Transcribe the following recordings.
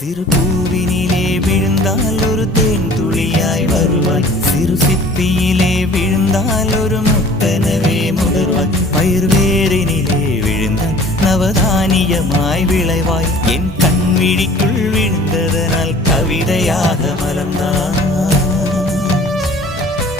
சிறு பூவினிலே விழுந்தால் ஒரு தேன் துளியாய் வருவாய், சிறு சிப்பியிலே விழுந்தால் ஒரு முத்தனவே முடர்வாய், பயிர் வேரினிலே விழுந்தால் நவதானியமாய் விளைவாய், என் கண் விழிக்குள் விழுந்ததனால் கவிதையாக மலர்ந்தான்.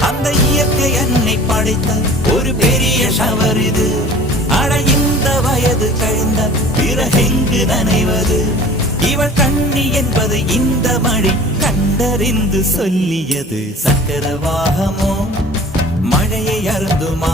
அந்த இயற்கை என்னை படைத்த ஒரு பெரிய ஷவர் இது, அட இந்த வயது கழிந்த பிறகெங்கு நனைவது, இவள் கண்ணி என்பது இந்த மழை கண்டறிந்து சொல்லியது. சக்கரவாகமோ மழையை அருந்துமா,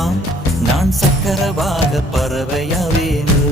நான் சக்கரவாக பறவையாவேனோ.